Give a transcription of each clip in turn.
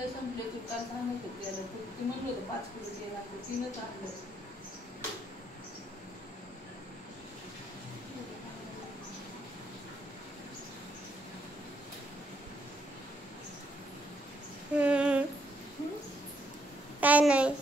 आणलं संपले तू काल सांगत होती याला ती म्हणलं होतं 5 किलो तेल आणलं तिनंच आणलं काय नाही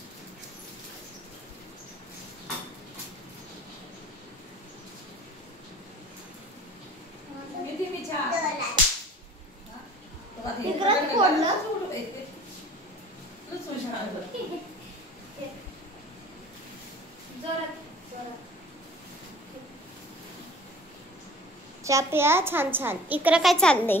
चहा प्या छान छान. इकडं काय चाललंय?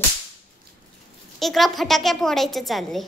इकडं फटाके फोडायचं चाललंय.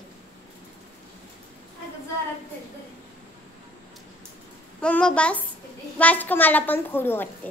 मम्मा बस का मला पण फोडू वाटते.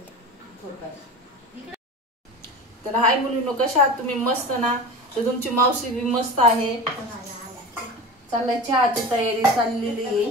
तर हाय मुलींनो, कशा आहात तुम्ही? मस्त ना? तर तुमची मावशी बी मस्त आहे. चाललाय चहाची तयारी चाललेली आहे.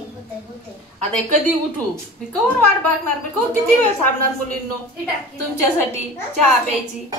आता कधी उठू मी, कवर वाट बघणार मी, कवर किती वेळ थांबणार मुलींनो तुमच्यासाठी चहा प्यायची.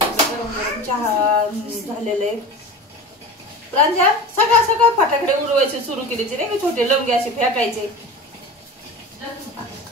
गरम गरम चहा झालेला आहे. प्रांजल सकाळ सकाळ फटाकडे उडवायचे सुरू केले नाही का, छोटे लवंगे असे फेकायचे.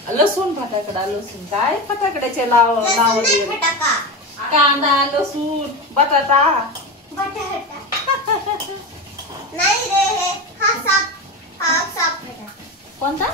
लसूण फटाकडा, लसूण काय फटाकड्याचे नाव कांदा, लसूण, बटाटा नाही रे, हा साप कोणता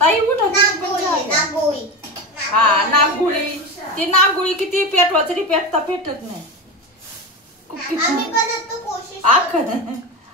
ताई उठत नागोळी. हा नागगुळी. ती नागगुळी किती पेटवा तरी पेटत नाही.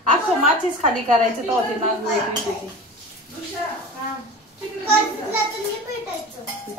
आख माचीच खाली करायचं तेव्हा ती नागगुळी पेटायची.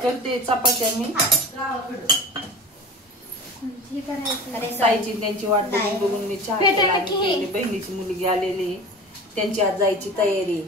करते चपात्या मी. ताईची त्यांची वाट बघून मी चहा बहिणीची मुलगी आलेली, त्यांची आज जायची तयारी.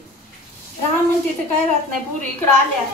राहा म्हणते ते काय राहत नाही. पुरी इकडं आल्या,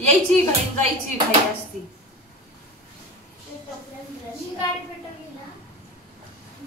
यायची घाई जायची घाई असती.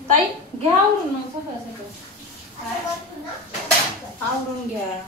ताई घ्या आवरून सकाळ सकाळ आवरून घ्या.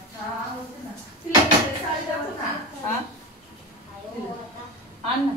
आण ना.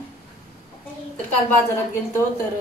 तर काल बाजारात गेलतो तर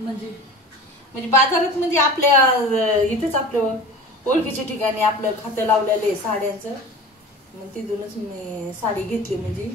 म्हणजे बाजारात म्हणजे आपल्या इथेच आपल्या ओळखीच्या ठिकाणी आपलं खातं लावलेलं आहे साड्यांचं. मग तिथूनच मी साडी घेतली म्हणजे,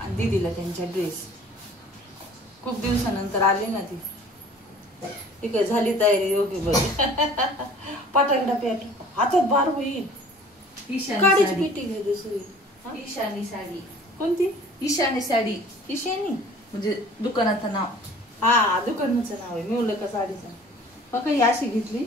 आणि दीदीला त्यांच्या ड्रेस. खूप दिवसानंतर आले ना ती. ठीक आहे झाली तयारी योग्य बघ. पटांगडा पेट हातात बार होईल. काडीची पेटी घे दुसरी. ईशानी साडी. कोणती? ईशानी साडी. ईशानी म्हणजे दुकानाचं नाव. हा दुकानाचं नाव आहे. मी म्हणलं का साडीचं. बघा ही अशी घेतली.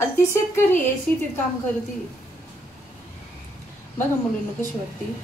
आता ती शेतकरी आहे, शेतीत काम करते. बघा मुलींना कशी वाटते.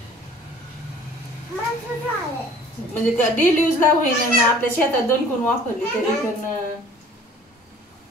म्हणजे त्या डेली यूज ला होईना ना, आपल्या शेतात दोन कोण वापरली तरी पण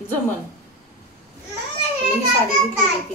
जमन. ही साडी घेतली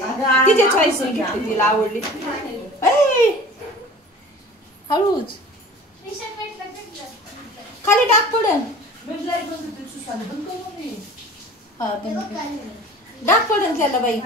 तिच्या चॉईस घेतली, तिला आवडली. हळूच खाली डाग पडन. डाग पडन त्याला बाई.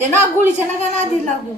ते नागगुळीच्या नका नादी लागू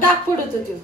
डाग पडत होते.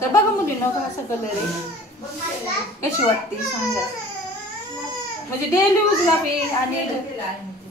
तर बघा मुलींना असा कलर आहे. कशी वाटते सांगा. म्हणजे डेली यूजला मी, आणि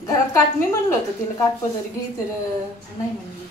घरात काठ मी म्हणलं होतं तिला काठपदरी घे, तर नाही म्हणली.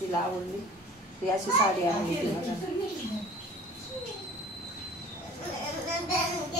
तिला आवडली ती अशी साडी आणली तिला.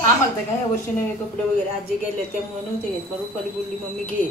आम्हाला तर काय ह्या वर्षी नवे कपडे वगैरे आजी गेले त्यामुळे नव्हते घेत. मग रुपाली बोलली मम्मी घे,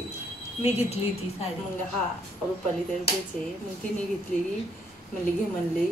मी घेतली ती साडी. मग हा रुपाली तर घ्यायचे, मग तिने घेतली. म्हणली घे म्हणली.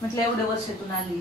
म्हटलं एवढ्या वर्षातून आली,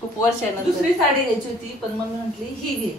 खूप वर्षानंतर दुसरी साडी घ्यायची होती, पण मम्मी म्हटली ही घे.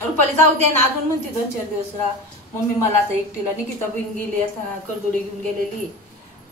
रुपाली जाऊ दे ना, अजून म्हणते 2-4 दिवस राहा. मम्मी मला आता एकटीला, निकिता बहीण गेली असता करदोडी घेऊन गेलेली.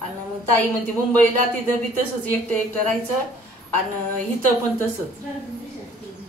आणि मग ताई म्हणते मुंबईला, तिथं बी तसंच एकटं राहायचं, आणि इथं पण तसंच.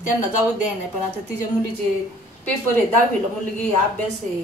त्यांना जाऊ द्याय नाही. पण आता तिच्या मुलीचे पेपर आहे, 10वीला मुलगी, अभ्यास आहे,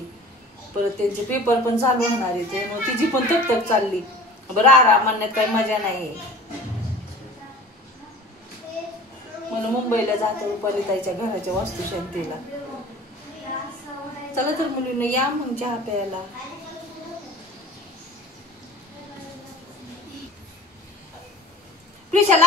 परत त्यांचे पेपर पण चालू होणार आहे. त्यामुळे तिची पण तक चालली. बरं आराम म्हणण्यात काही मजा नाही. मला मुंबईला जातो रुपाली ताईच्या घराच्या वास्तुशांतीला. चला तर मुलींना या मग चहा प्यायला.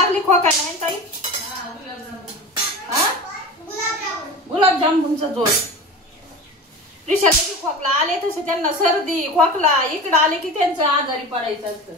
लागली खोकायला आहे ताई? हा? गुलाबजामुनचा जोर. प्रिशा किती खोकला आले तसे त्यांना सर्दी खोकला इकडं आले की त्यांचं आजारी पडायचं असतं.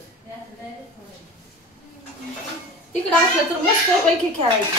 तिकडं असलं तर मस्त पैकी खेळायचं.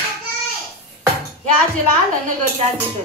या आजीला आलं नगरच्या आजीकडे.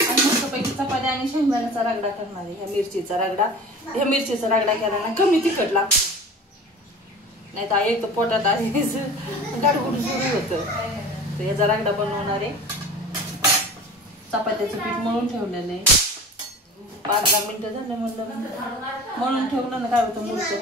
आणि मस्त पैकी चपाती आणि शेंगदाण्याचा रगडा करणार आहे. ह्या मिरचीचा रगडा केला ना कमी तिखट लागतो. नाही तर एक तर पोटात आधी गाडगुड सुरू होतं. तर याचा रगडा बनवणार आहे. चपात्याचं पीठ मळून ठेवलेलं आहे. 5-10 मिनिटं झालं म्हणलं म्हणून ठेवलं ना काय होतं मूर्त.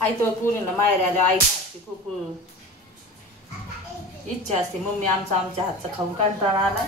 आई तर पुरीला माहेर आल्या आई खूप इच्छा असते. मम्मी आमच्या हातचं खाऊन कंटाळा आला.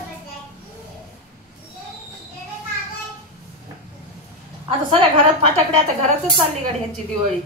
आता सगळ्या घरात फाटाकडे आता घरातच चालली गाडी ह्यांची दिवाळी.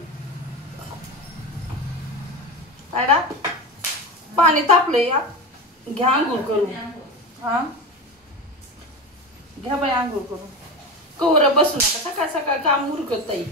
काय ना पाणी तापलंय. या घ्या आंघोळ करून. हा घ्या बाई आंघोळ करून. कवर बसून आता सकाळ सकाळ काम उरकत ताई.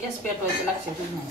गॅस पेटवायचं लक्षात नाही.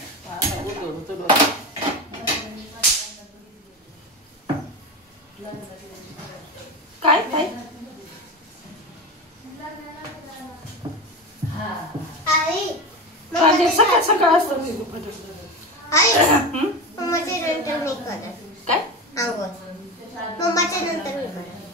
काय काय सकाळ सकाळ असतं काय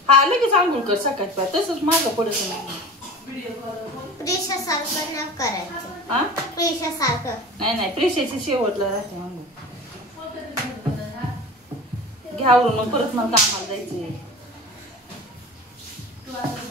हा लगेच आंघोळ कर सकाळ पाय. तसंच मागं पडत नाही. नाही प्रेशाची शेवटला राहते आंघोळ. घ्यावरून मग परत मला कामाला जायचे.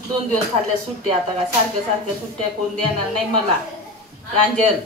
2 दिवस खाल्ल्या सुट्ट्या. आता काय सारख्या सुट्ट्या कोण देणार नाही मला. प्रांजल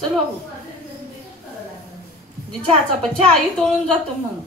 चल बाबू. चहा तोळून जातो म्हणून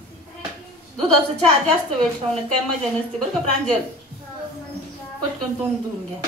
दुधाचा चहा जास्त वेळ ठेवण्यात काय मजा नसते बरं का प्रांजल. पटकन तोंड धुवून घ्या.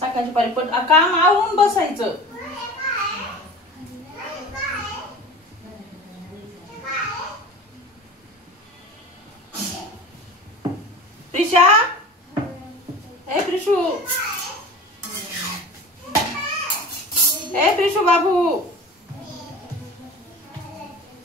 सकाळची पारी काम आवरून बसायचं. प्रिशा हे प्रिशू बाबू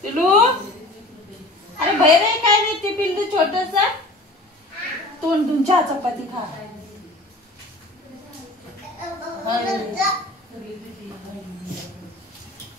पिलू. अरे बाहेर आहे काय रे ते पिल्लू छोटस. तोंड धुवून चहा चपाती खा.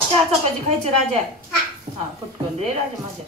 चहा चपाती खायची राजा. हा पटकन रे राजा माझ्या.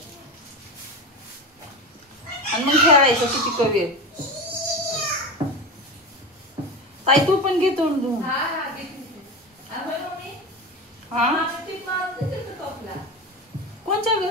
आणि मग खेळायचं किती कवी. ताई तू पण घे तोंड धुवून. हा कोणच्या ग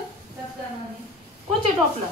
कोणच्या टॉपला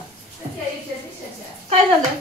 काय झालं.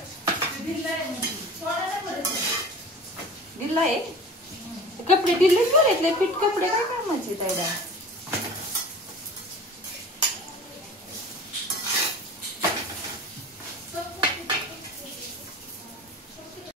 दिल्ला आहे कपडे दिल्ले घेतले फिट कपडे काय कामाचे ताईला.